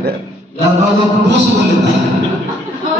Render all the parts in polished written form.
लगभग 200 को लेता है,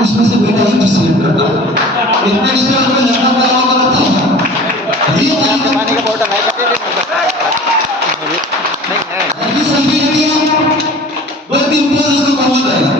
उसमें से बेटा 1% करता है। इतना एक्स्ट्रा में लड़ना पड़ा होगा था। ये पानी का बोतल है ये सही नहीं है, बल्कि ऊपर उसको कम जाएगा।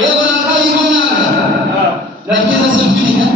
ये बनाता ही कौन आ गया? लड़के से सेल्फी लिया,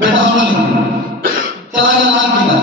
बेटा होना लिखा, चला गया लाल किला,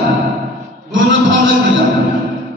दूर में फोन रख दिया,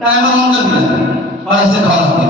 टाइमर ऑन कर दिया और ऐसे खड़ा हो गया।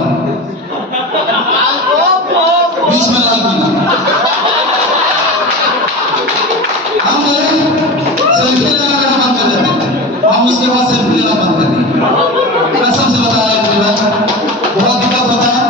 बीच में लाल किला। हम सेल्फी लेना बंद कर देते हैं, हम उसके बाद सेल्फी लेना बंद कर दिए। कसम से बता रहे हैं, बहुत दिक्कत होता है।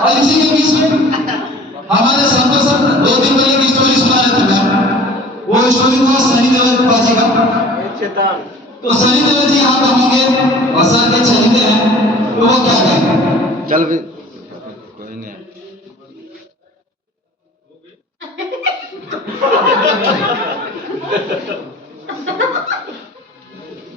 और इसी के बीच में हमारे सर 2 दिन पहले की स्टोरी सुना रहे थे मैम। वो स्टोरी था सनी देओल बाजी का। तो सनी देओल जी यहाँ पर होंगे और सर के चहेते हैं, तो वो क्या कहेंगे? चल भी कोई नहीं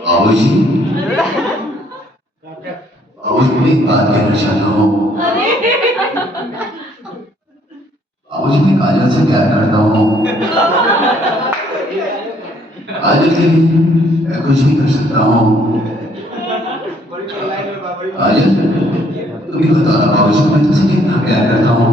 बाबू जी, बाबू जी मैं एक बात कहना चाहता हूँ। बाबू जी मैं काजल से प्यार करता हूँ। काजल के लिए मैं कुछ भी कर सकता हूँ। काजल तुम ही बताओ बाबू जी, मैं तुमसे कितना प्यार करता हूँ।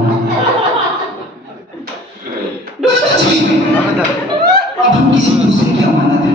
अब हम किसी दूसरे की अमानत है।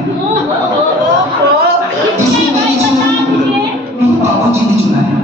जिसे मैंने चुना, बाबू जी ने चुना है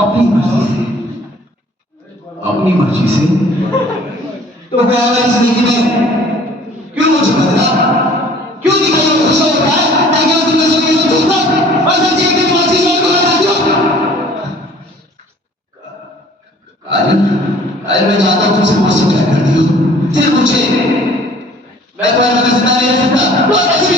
अपनी मर्जी से, अपनी मर्जी से। तो क्या जिंदगी में क्यों मुझे बदला, क्यों दिखाई खुश हो रहा है ताकि वो तुम्हें सुनिए तो चुपता और सच्ची एक दिन मर्जी से को बता दो। काजल मैं चाहता हूँ तुमसे मुझसे क्या कर दियो, सिर्फ मुझे। मैं तुम्हारे में जिंदा नहीं रह सकता,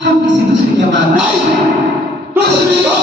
हम किसी दूसरे की अमानत नहीं, कुछ भी हो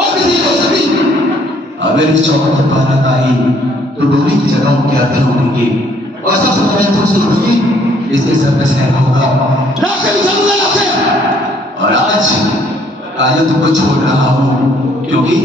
और किसी को सभी। अगर इस चौक पर बारात आई तो डोली की जगह उनके अर्थ होंगे और सबसे पहले तुमसे होगी, इसके सर पे सहरा होगा और आज काजल तुमको छोड़ रहा हूँ, क्योंकि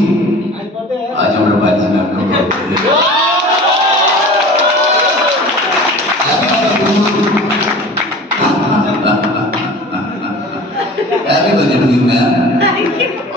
आज अमरपाली में आपका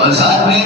और साथ में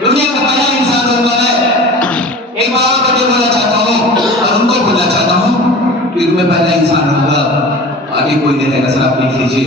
दुनिया का पहला इंसान होगा मैं। एक बार और बर्थडे बोलना चाहता हूँ और उनको बोलना चाहता हूँ कि मैं पहला इंसान होगा, आगे कोई नहीं रहेगा। सर आप लिख लीजिए,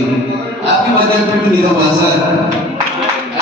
आपकी बर्थडे पे भी नहीं होगा सर,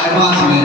एडवांस में।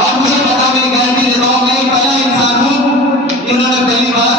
और मुझे पता, मैं गारंटी देता हूँ मैं पहला इंसान हूँ जिन्होंने पहली बार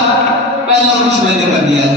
पहला विश मैंने कर दिया है।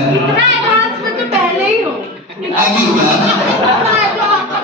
Thank you man,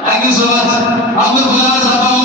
thank you so much। अब मैं बुलाना चाहता हूँ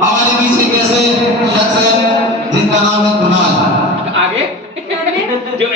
हमारे बीच एक ऐसे शख्स है जिनका नाम है कुणाल। आगे जो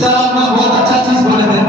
सर आप बहुत अच्छा चीज बोले थे।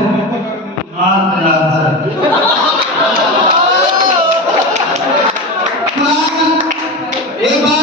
एक बार